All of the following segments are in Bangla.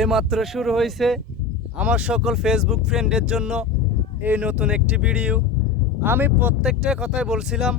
এইমাত্র শুরু হয়েছে আমার সকল ফেসবুক ফ্রেন্ডের জন্য এই নতুন একটি ভিডিও। আমি প্রত্যেকটা কথাই বলছিলাম,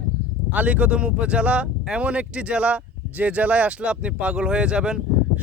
আলীকদম উপজেলা এমন একটি জেলা যে জেলায় আসলে আপনি পাগল হয়ে যাবেন।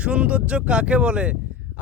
সৌন্দর্য কাকে বলে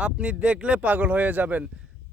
আপনি দেখলে পাগল হয়ে যাবেন।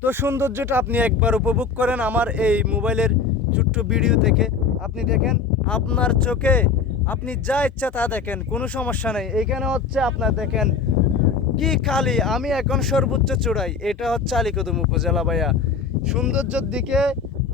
তো সৌন্দর্যটা আপনি একবার উপভোগ করেন আমার এই মোবাইলের ছোট্ট ভিডিও থেকে। আপনি দেখেন, আপনার চোখে আপনি যা ইচ্ছা তা দেখেন, কোনো সমস্যা নেই। এইখানে হচ্ছে আপনার দেখেন কি খালি, আমি এখন সর্বোচ্চ চূড়াই, এটা হচ্ছে আলীকদম উপজেলা ভাইয়া। সৌন্দর্যের দিকে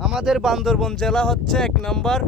আমাদের বান্দরবন জেলা হচ্ছে এক নাম্বার,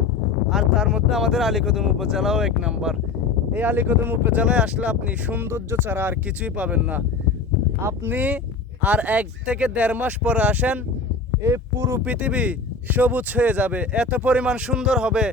আর তার মধ্যে আমাদের আলীকদম উপজেলাও এক নাম্বার। এই আলীকদম উপজেলায় আসলে আপনি সৌন্দর্য ছাড়া আর কিছুই পাবেন না। আপনি আর 1 থেকে দেড় মাস পরে আসেন, এই পুরো পৃথিবী সবুজ হয়ে যাবে, এত পরিমাণ সুন্দর হবে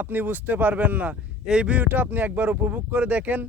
আপনি বুঝতে পারবেন না। এই ভিউটা আপনি একবার উপভোগ করে দেখেন।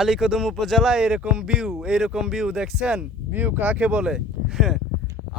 আলীকদম উপজেলা এইরকম ভিউ দেখছেন? ভিউ কাকে বলে?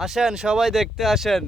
আসেন সবাই দেখতে আসেন।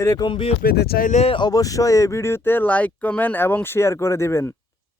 এরকম ভিউ পেতে চাইলে অবশ্যই এই ভিডিওতে লাইক, কমেন্ট এবং শেয়ার করে দিবেন।